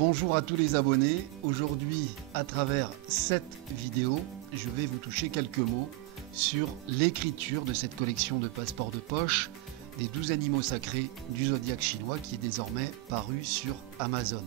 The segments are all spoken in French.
Bonjour à tous les abonnés. Aujourd'hui, à travers cette vidéo, je vais vous toucher quelques mots sur l'écriture de cette collection de passeports de poche des 12 animaux sacrés du zodiaque chinois qui est désormais paru sur Amazon.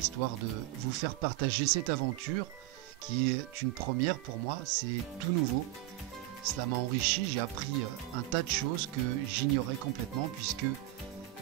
Histoire de vous faire partager cette aventure qui est une première pour moi, c'est tout nouveau. Cela m'a enrichi, j'ai appris un tas de choses que j'ignorais complètement puisque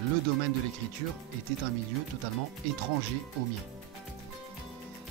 le domaine de l'écriture était un milieu totalement étranger au mien.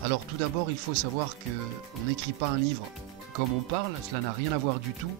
Alors tout d'abord, il faut savoir qu'on n'écrit pas un livre comme on parle, cela n'a rien à voir du tout.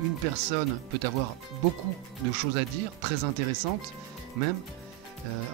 Une personne peut avoir beaucoup de choses à dire, très intéressantes même,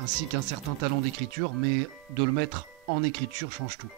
ainsi qu'un certain talent d'écriture, mais de le mettre en écriture change tout.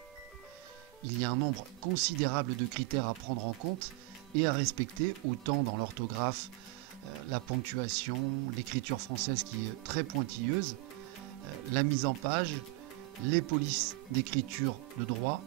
Il y a un nombre considérable de critères à prendre en compte et à respecter, autant dans l'orthographe, la ponctuation, l'écriture française qui est très pointilleuse, la mise en page, les polices d'écriture de droit,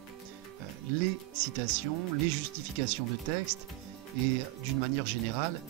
les citations, les justifications de texte et d'une manière générale,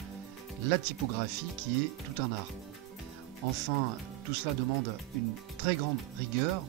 la typographie qui est tout un art. Enfin, tout cela demande une très grande rigueur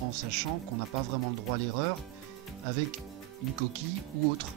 en sachant qu'on n'a pas vraiment le droit à l'erreur avec une coquille ou autre.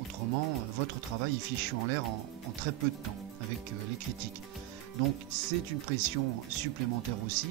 Autrement, votre travail est fichu en l'air en très peu de temps avec les critiques. Donc c'est une pression supplémentaire aussi.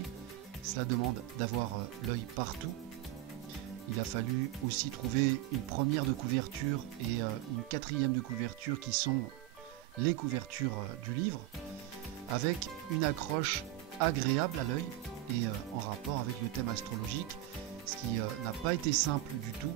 Cela demande d'avoir l'œil partout. Il a fallu aussi trouver une première de couverture et une quatrième de couverture qui sont les couvertures du livre avec une accroche agréable à l'œil et en rapport avec le thème astrologique, ce qui n'a pas été simple du tout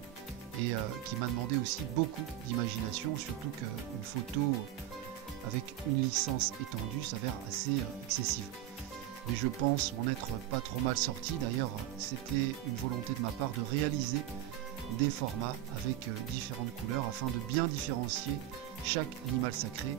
et qui m'a demandé aussi beaucoup d'imagination, surtout qu'une photo avec une licence étendue s'avère assez excessive. Mais je pense m'en être pas trop mal sorti. D'ailleurs, c'était une volonté de ma part de réaliser des formats avec différentes couleurs afin de bien différencier chaque animal sacré.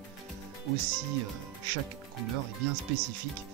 Aussi, chaque couleur est bien spécifique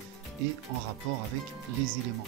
et en rapport avec les éléments.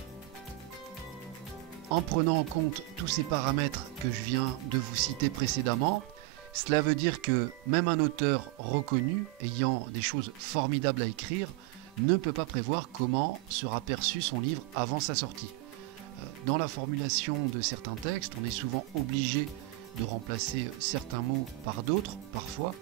En prenant en compte tous ces paramètres que je viens de vous citer précédemment, cela veut dire que même un auteur reconnu, ayant des choses formidables à écrire, ne peut pas prévoir comment sera perçu son livre avant sa sortie. Dans la formulation de certains textes, on est souvent obligé de remplacer certains mots par d'autres, parfois,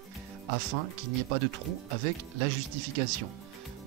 afin qu'il n'y ait pas de trou avec la justification.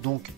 Donc,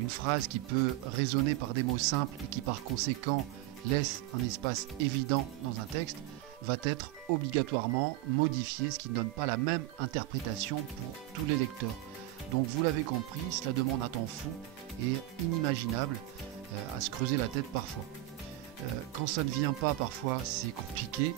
une phrase qui peut résonner par des mots simples et qui par conséquent laisse un espace évident dans un texte, va être obligatoirement modifié, ce qui ne donne pas la même interprétation pour tous les lecteurs. Donc vous l'avez compris, cela demande un temps fou et inimaginable à se creuser la tête parfois. Quand ça ne vient pas, parfois c'est compliqué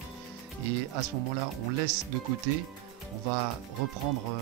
et à ce moment-là, on laisse de côté, on va reprendre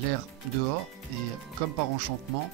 l'air dehors et comme par enchantement,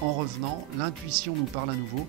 en revenant, l'intuition nous parle à nouveau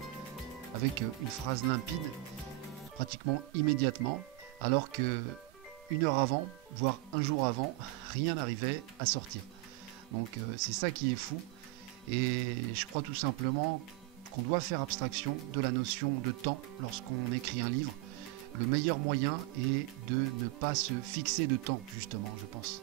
avec une phrase limpide, pratiquement immédiatement, alors que une heure avant, voire un jour avant, rien n'arrivait à sortir. Donc c'est ça qui est fou, et je crois tout simplement qu'on doit faire abstraction de la notion de temps lorsqu'on écrit un livre. Le meilleur moyen est de ne pas se fixer de temps, justement, je pense.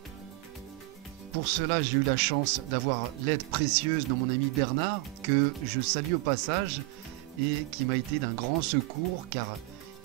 Pour cela, j'ai eu la chance d'avoir l'aide précieuse de mon ami Bernard, que je salue au passage, et qui m'a été d'un grand secours car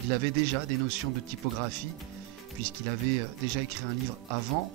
il avait déjà des notions de typographie puisqu'il avait déjà écrit un livre avant,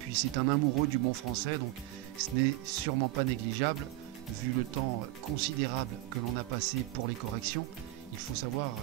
puis c'est un amoureux du bon français, donc ce n'est sûrement pas négligeable vu le temps considérable que l'on a passé pour les corrections. Il faut savoir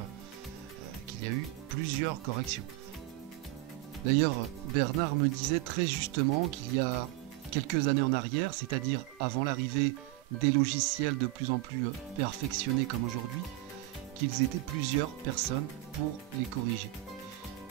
qu'il y a eu plusieurs corrections. D'ailleurs, Bernard me disait très justement qu'il y a quelques années en arrière, c'est-à-dire avant l'arrivée des logiciels de plus en plus perfectionnés comme aujourd'hui, qu'ils étaient plusieurs personnes pour les corriger.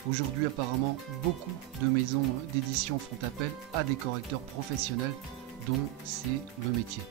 Aujourd'hui, apparemment, beaucoup de maisons d'édition font appel à des correcteurs professionnels dont c'est le métier.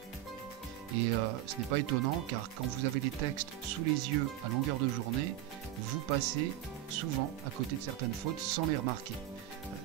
Et ce n'est pas étonnant car quand vous avez les textes sous les yeux à longueur de journée, vous passez souvent à côté de certaines fautes sans les remarquer.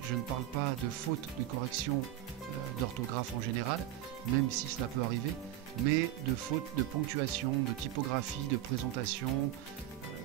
Je ne parle pas de fautes de correction d'orthographe en général, même si cela peut arriver, mais de fautes de ponctuation, de typographie, de présentation,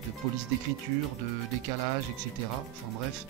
de police d'écriture, de décalage, etc. Enfin bref,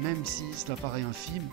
même si cela paraît infime,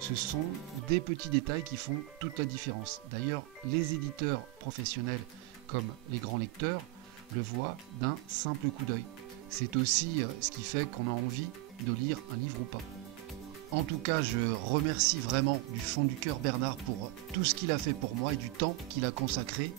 ce sont des petits détails qui font toute la différence. D'ailleurs, les éditeurs professionnels, comme les grands lecteurs, le voit d'un simple coup d'œil. C'est aussi ce qui fait qu'on a envie de lire un livre ou pas. En tout cas, je remercie vraiment du fond du cœur Bernard pour tout ce qu'il a fait pour moi et du temps qu'il a consacré.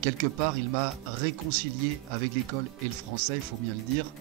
Quelque part, il m'a réconcilié avec l'école et le français, il faut bien le dire,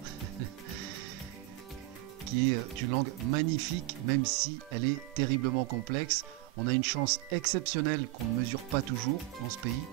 qui est une langue magnifique, même si elle est terriblement complexe. On a une chance exceptionnelle qu'on ne mesure pas toujours dans ce pays,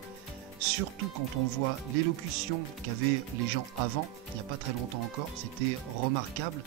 surtout quand on voit l'élocution qu'avaient les gens avant, il n'y a pas très longtemps encore, c'était remarquable.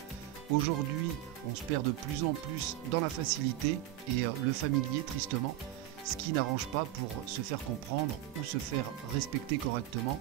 Aujourd'hui, on se perd de plus en plus dans la facilité et le familier, tristement, ce qui n'arrange pas pour se faire comprendre ou se faire respecter correctement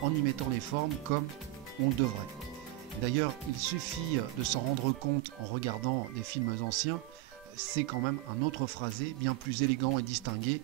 en y mettant les formes comme on le devrait. D'ailleurs, il suffit de s'en rendre compte en regardant des films anciens, c'est quand même un autre phrasé bien plus élégant et distingué.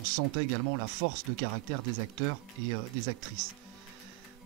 On sentait également la force de caractère des acteurs et des actrices.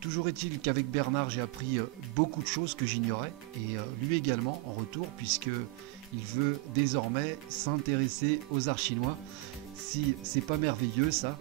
Toujours est-il qu'avec Bernard, j'ai appris beaucoup de choses que j'ignorais, et lui également en retour, puisqu'il veut désormais s'intéresser aux arts chinois. Si c'est pas merveilleux ça,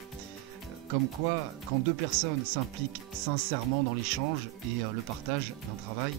comme quoi quand deux personnes s'impliquent sincèrement dans l'échange et le partage d'un travail,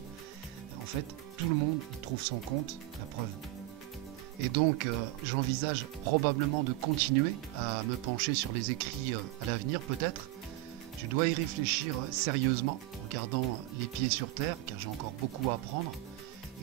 en fait tout le monde y trouve son compte, la preuve. Et donc j'envisage probablement de continuer à me pencher sur les écrits à l'avenir peut-être. Je dois y réfléchir sérieusement en gardant les pieds sur terre car j'ai encore beaucoup à apprendre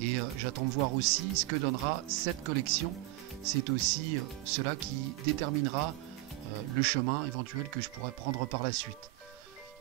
et j'attends de voir aussi ce que donnera cette collection. C'est aussi cela qui déterminera le chemin éventuel que je pourrais prendre par la suite.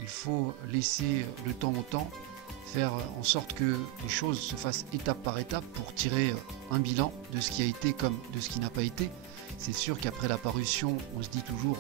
Il faut laisser le temps au temps, faire en sorte que les choses se fassent étape par étape pour tirer un bilan de ce qui a été comme de ce qui n'a pas été. C'est sûr qu'après la parution, on se dit toujours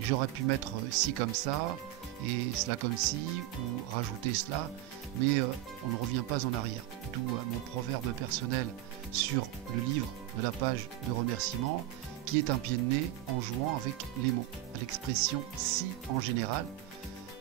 j'aurais pu mettre ci comme ça et cela comme ci ou rajouter cela, mais on ne revient pas en arrière. D'où mon proverbe personnel sur le livre de la page de remerciements qui est un pied de nez en jouant avec les mots, à l'expression si en général.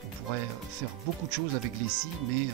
On pourrait faire beaucoup de choses avec les si, mais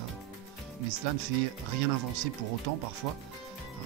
cela ne fait rien avancer pour autant parfois.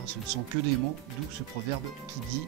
Ce ne sont que des mots, d'où ce proverbe qui dit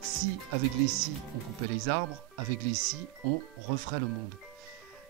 si avec les si on coupait les arbres, avec les si on referait le monde.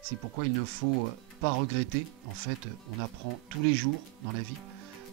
C'est pourquoi il ne faut pas regretter, en fait on apprend tous les jours dans la vie,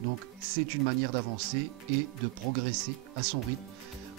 donc c'est une manière d'avancer et de progresser à son rythme.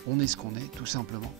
On est ce qu'on est tout simplement.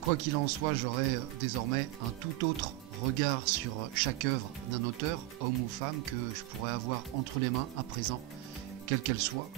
Quoi qu'il en soit, j'aurai désormais un tout autre regard sur chaque œuvre d'un auteur, homme ou femme, que je pourrais avoir entre les mains à présent, quelle qu'elle soit.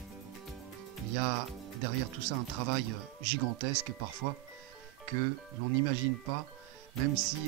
Il y a derrière tout ça un travail gigantesque parfois que l'on n'imagine pas, même si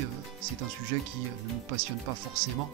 c'est un sujet qui ne nous passionne pas forcément.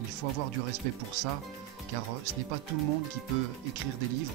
Il faut avoir du respect pour ça, car ce n'est pas tout le monde qui peut écrire des livres,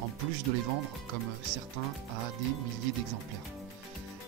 en plus de les vendre comme certains à des milliers d'exemplaires.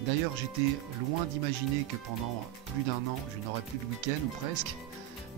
D'ailleurs, j'étais loin d'imaginer que pendant plus d'un an, je n'aurais plus de week-end ou presque,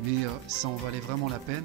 mais ça en valait vraiment la peine.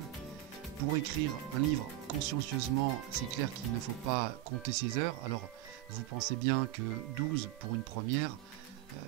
Pour écrire un livre consciencieusement, c'est clair qu'il ne faut pas compter ses heures. Alors, vous pensez bien que 12 pour une première,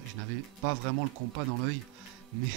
je n'avais pas vraiment le compas dans l'œil, mais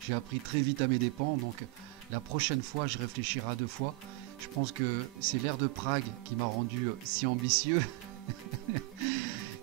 j'ai appris très vite à mes dépens, donc la prochaine fois, je réfléchirai à deux fois. Je pense que c'est l'air de Prague qui m'a rendu si ambitieux,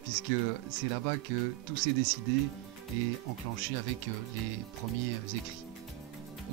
puisque c'est là-bas que tout s'est décidé et enclenché avec les premiers écrits.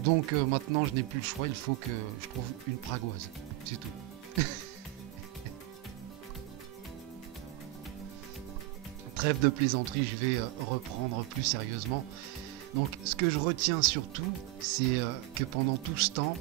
Donc maintenant je n'ai plus le choix, il faut que je trouve une pragoise, c'est tout. Trêve de plaisanterie, je vais reprendre plus sérieusement. Donc ce que je retiens surtout, c'est que pendant tout ce temps,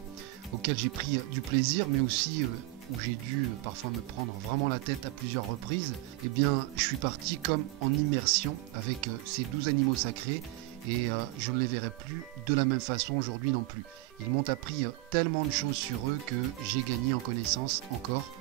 auquel j'ai pris du plaisir, mais aussi où j'ai dû parfois me prendre vraiment la tête à plusieurs reprises, eh bien je suis parti comme en immersion avec ces 12 animaux sacrés et je ne les verrai plus de la même façon aujourd'hui non plus. Ils m'ont appris tellement de choses sur eux que j'ai gagné en connaissance encore.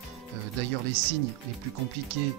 D'ailleurs les signes les plus compliqués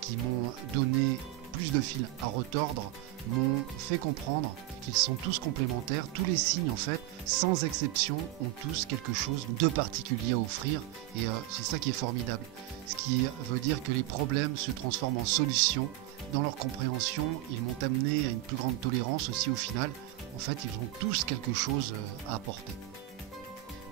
qui m'ont donné plus de fil à retordre m'ont fait comprendre qu'ils sont tous complémentaires. Tous les signes en fait, sans exception, ont tous quelque chose de particulier à offrir et c'est ça qui est formidable. Ce qui veut dire que les problèmes se transforment en solutions. Dans leur compréhension, ils m'ont amené à une plus grande tolérance aussi au final. En fait, ils ont tous quelque chose à apporter.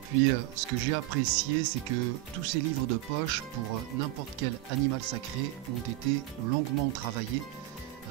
Puis ce que j'ai apprécié, c'est que tous ces livres de poche pour n'importe quel animal sacré ont été longuement travaillés.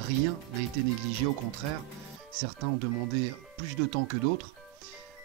Rien n'a été négligé, au contraire. Certains ont demandé plus de temps que d'autres,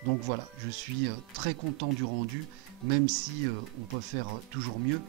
Donc voilà, je suis très content du rendu, même si on peut faire toujours mieux.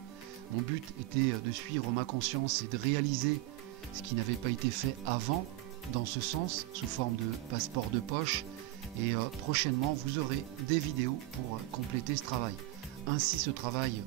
Mon but était de suivre ma conscience et de réaliser ce qui n'avait pas été fait avant, dans ce sens, sous forme de passeport de poche. Et prochainement, vous aurez des vidéos pour compléter ce travail. Ainsi, ce travail,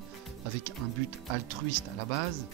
avec un but altruiste à la base,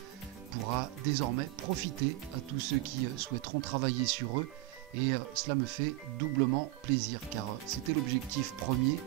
pourra désormais profiter à tous ceux qui souhaiteront travailler sur eux. Et cela me fait doublement plaisir, car c'était l'objectif premier,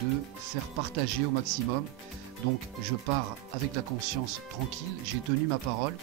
de faire partager au maximum. Donc je pars avec la conscience tranquille, j'ai tenu ma parole,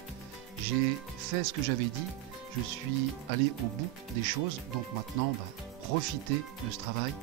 j'ai fait ce que j'avais dit, je suis allé au bout des choses. Donc maintenant, profitez de ce travail,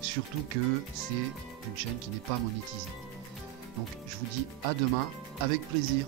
surtout que c'est une chaîne qui n'est pas monétisée. Donc je vous dis à demain, avec plaisir.